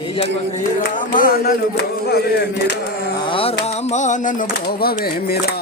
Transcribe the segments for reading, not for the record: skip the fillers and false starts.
రామానను బ్రోవవేమిరా రామానను బ్రోవవేమిరా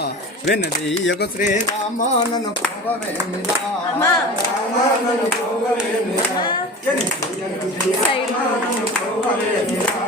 వెనదీయకు శ్రీరామానను బ్రోవవేమిరా రామానను బ్రోవవేమిరా వెనదీయకు శ్రీరామానను బ్రోవవేమిరా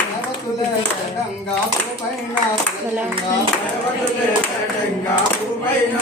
దేవతులే గంగా భూపైన గంగా దేవతులే గంగా భూపైన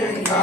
గంగా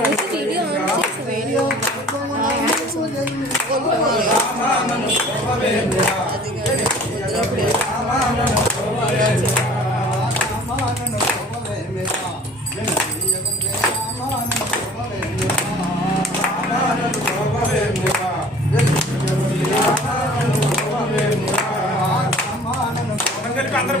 అందరూ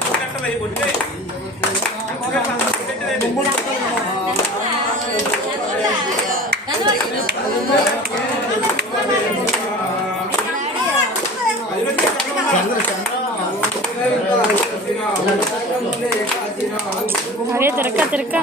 అరే తిరక్క తిరక్క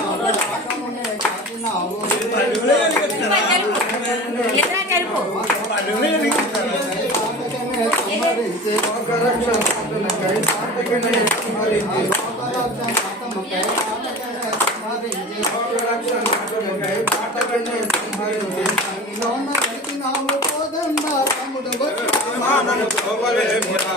రామానను బ్రోవవేమిరా రామానను బ్రోవవేమిరా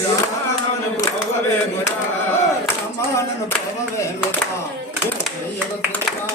రామానను బ్రోవవేమిరా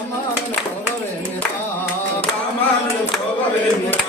రామానను బ్రోవవేమిరా రామానను బ్రోవవేమిరా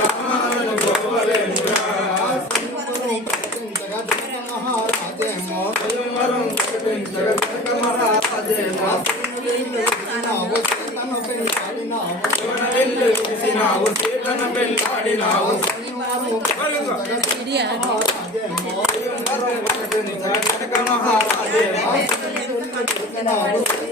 రామానను బ్రోవవేమిరా మహారాజేమో జగత్ మహారాజేమో సీతను పెళ్ళాడినావు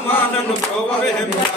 రామానను బ్రోవవేమిరా రామానను బ్రోవవేమిరా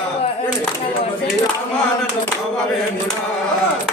రామానను బ్రోవవేమిరా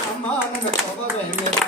రామానను బ్రోవవేమిరా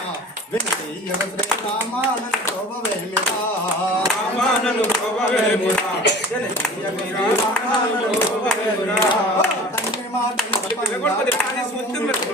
రామానను బ్రోవవేమిరా రామానను బ్రోవవేమిరా తండ్రి మాటను రామానను బ్రోవవేమిరా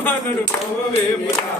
రామానను బ్రోవవేమిరా రామానను బ్రోవవేమిరా రామానను బ్రోవవేమిరా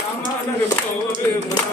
రామానను బ్రోవవేమిరా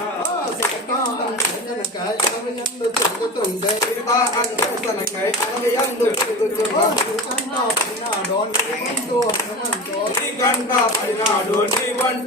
గంటా పడినాడు నీ బంటు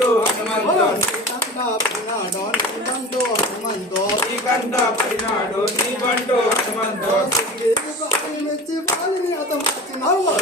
హనుమంతో ఈ గంట పడినాడు నీ బంటు హనుమంతో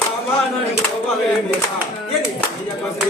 రామానను బ్రోవవేమిరా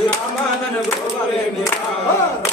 రామానను బ్రోవవేమిరా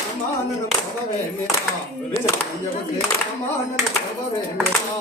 రామానను బ్రోవవేమిరా రామానను బ్రోవవేమిరా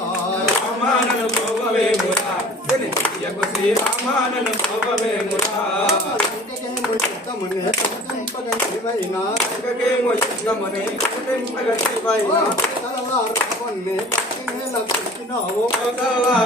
రామానను బ్రోవవేమిరా శ్రీరామానను బ్రోవవేమిరా లంకకేమో యుద్ధమునే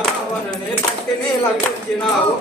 రావణనే పట్టినే లక్షించినావు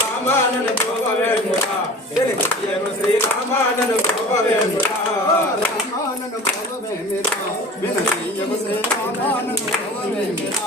రామానను బ్రోవవేమిరా శ్రీరామానను బ్రోవవేమిరా రామానను బ్రోవవేమిరా శ్రీరామానను బ్రోవవేమిరా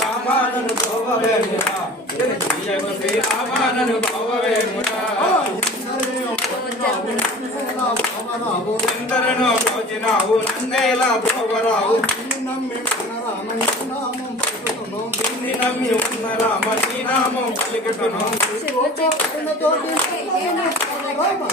రామానను బ్రోవవేమిరా శ్రీరామానను బ్రోవవేమిరా ఎందరనో బ్రోచినావు నన్నేలా బ్రోవరావు నిన్ను నమ్మి ఉన్న రామ నీ నామం పలుకుటను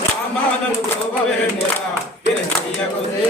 రామానను బ్రోవవేమిరా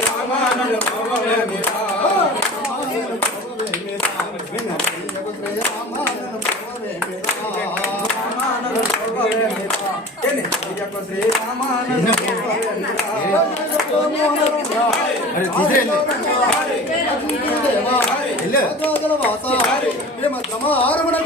రామానను బ్రోవవేమిరా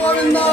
గోవిందా